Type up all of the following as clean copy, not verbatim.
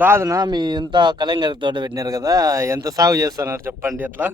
కాదనా మీ ఎంత కలంగరి తోట పెట్టినారు కదా, ఎంత సాగు చేస్తున్నారు చెప్పండి ఎట్లా?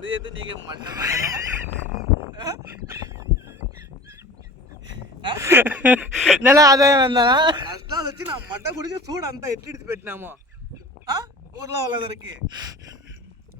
నెల ఆదాయం ఎంతనా? నష్టాలు వచ్చి నా మడ్డ గుడికి చూడు అంతా ఎట్లిడిచి పెట్టినామో ఊర్లో వాళ్ళందరికి.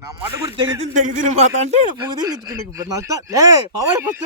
నా మడ్డ గుడి తెగి తిని పోతా అంటే పువ్వు తెగించుకుంటే నష్టాలు పవర్ ఫస్ట్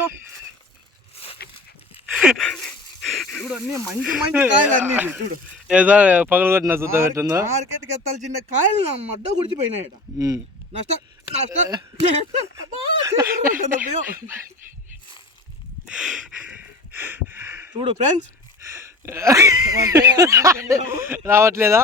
చూడు అన్ని మంచి కాయలు అన్ని చూడు ఏదో పగలు కొట్టిన చూద్దా పెట్టిందో. మార్కెట్కి ఎత్తాల్సిన కాయలు నా మడ్డ గుడిచిపోయినాయి. నష్టం నష్టం చూడు ఫ్రెండ్స్ రావట్లేదా?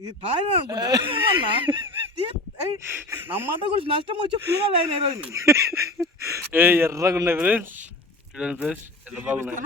ఇది తాగిన అనుకుంటా నా మడ్డ గురించి నష్టం వచ్చి పుల్లలు అయిన రోజు ఎర్రగా ఉన్నాయి ఫ్రెండ్స్. చూడండి ఫ్రెండ్స్ ఎంత బాగున్నాయి.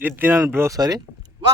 ఇది తినాను బ్రో ఒకసారి. వా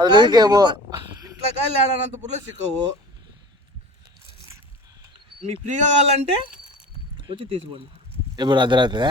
అదికేమో ఇట్లా కాయలు ఆడనంత పుల్ల సిక్కవు. మీకు ఫ్రీగా కావాలంటే వచ్చి తీసుకోండి. ఇప్పుడు అర్ధరాత్రి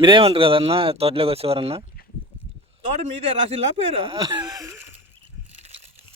మీరేమంటారు కదన్నా తోటలోకి వచ్చేవారన్నా? తోట మీదే రాసిల్లా పేరు?